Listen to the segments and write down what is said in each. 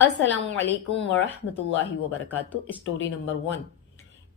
अस्सलामुअलैकुम वरहमतुल्लाहि वबरकातुहू। Story number 1।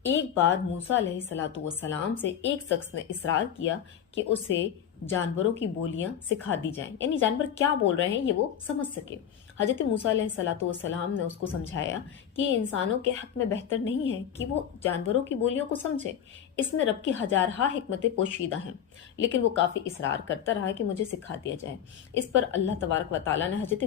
एक बार मूसा अलैहिस्सलातु वस्सलाम से एक शख्स ने इसरार किया कि उसे जानवरों की बोलियां सिखा दी जाएं, यानी जानवर क्या बोल रहे हैं ये वो समझ सके। हजरत मूसा अलैहिस्सलातु वस्सलाम ने उसको समझाया कि ये इंसानों के हक में बेहतर नहीं है कि वो जानवरों की बोलियों को समझे। इसमें रब की हजारहा हिकमतें पोशीदा हैं, लेकिन वो काफी इसरार करता रहा कि मुझे सिखा दिया जाए। इस पर अल्लाह तबारक व तआला ने हजरत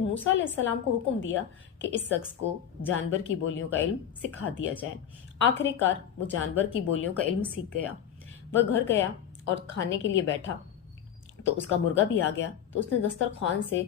मूसा अलैहिस्सलाम को हुक्म दिया कि इस शख्स को जानवर की बोलियों का इल्म सिखा दिया जाए। आखिरकार वो जानवर की बोलियों का इल्म सीख गया। वह घर गया और खाने के लिए बैठा तो उसका मुर्गा भी आ गया। तो उसने दस्तरखान से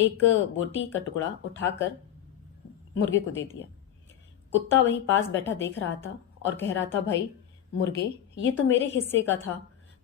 एक बोटी का टुकड़ा उठाकर मुर्गे को दे दिया। कुत्ता वहीं पास बैठा देख रहा था और कह रहा था, भाई मुर्गे, ये तो मेरे हिस्से का था,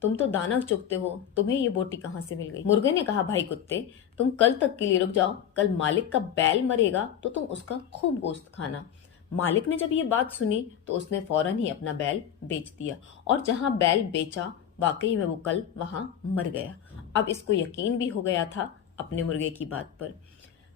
तुम तो दाना चुगते हो, तुम्हें ये बोटी कहाँ से मिल गई। मुर्गे ने कहा, भाई कुत्ते, तुम कल तक के लिए रुक जाओ, कल मालिक का बैल मरेगा तो तुम उसका खूब गोश्त खाना। मालिक ने जब ये बात सुनी तो उसने फौरन ही अपना बैल बेच दिया, और जहां बैल बेचा वाकई में वो कल वहां मर गया। अब इसको यकीन भी हो गया था अपने मुर्गे की बात पर।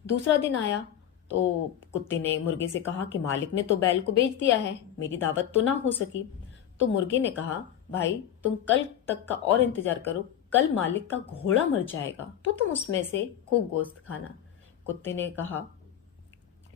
दूसरा दिन आया तो कुत्ते ने मुर्गे से कहा कि मालिक ने तो बैल को बेच दिया है, मेरी दावत तो ना हो सकी। तो मुर्गे ने कहा, भाई तुम कल तक का और इंतजार करो, कल मालिक का घोड़ा मर जाएगा तो तुम उसमें से खूब गोश्त खाना। कुत्ते ने कहा,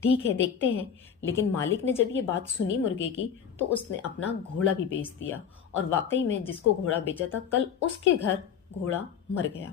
ठीक है, देखते हैं। लेकिन मालिक ने जब ये बात सुनी मुर्गे की तो उसने अपना घोड़ा भी बेच दिया, और वाकई में जिसको घोड़ा बेचा था कल उसके घर घोड़ा मर गया।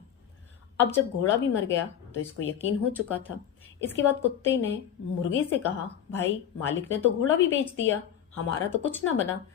अब जब घोड़ा भी मर गया तो इसको यकीन हो चुका था। इसके बाद कुत्ते ने मुर्गे से कहा, भाई मालिक ने तो घोड़ा भी बेच दिया, हमारा तो कुछ ना बना।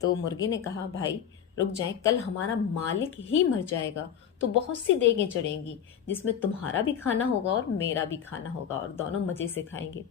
तो मुर्गे ने कहा, भाई रुक जाए, कल हमारा मालिक ही मर जाएगा तो बहुत सी देगें चढ़ेंगी जिसमें तुम्हारा भी खाना होगा और मेरा भी खाना होगा, और दोनों मजे से खाएंगे।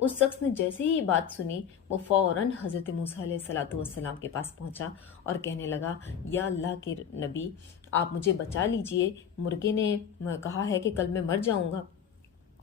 उस शख्स ने जैसे ही ये बात सुनी वो फौरन हजरत मूसा अलैहिस्सलातु वस्सलाम के पास पहुंचा और कहने लगा, या अल्लाह के नबी, आप मुझे बचा लीजिए, मुर्गे ने कहा है कि कल मैं मर जाऊंगा।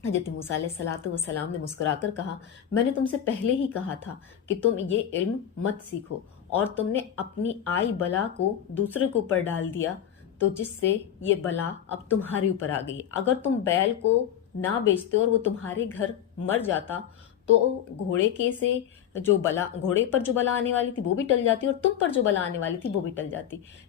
हजरत मूसा अलैहिस्सलातु वस्सलाम ने मुस्कुराकर कहा, मैंने तुमसे पहले ही कहा था कि तुम ये इल्म मत सीखो, और तुमने अपनी आई बला को दूसरे के ऊपर डाल दिया, तो जिससे ये बला अब तुम्हारे ऊपर आ गई। अगर तुम बैल को ना बेचते और वो तुम्हारे घर मर जाता तो घोड़े के से जो बला, घोड़े पर जो बला आने वाली थी वो भी टल जाती, और तुम पर जो बला आने वाली थी वो भी टल जाती।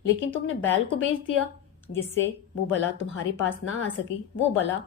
लेकिन तुमने बैल को बेच दिया, जिससे वो बला तुम्हारे पास ना आ सकी, वो बला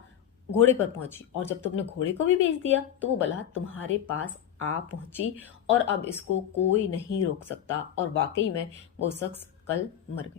घोड़े पर पहुंची, और जब तुमने घोड़े को भी बेच दिया तो वो बला तुम्हारे पास आ पहुंची, और अब इसको कोई नहीं रोक सकता। और वाकई में वो शख्स कल मर गया।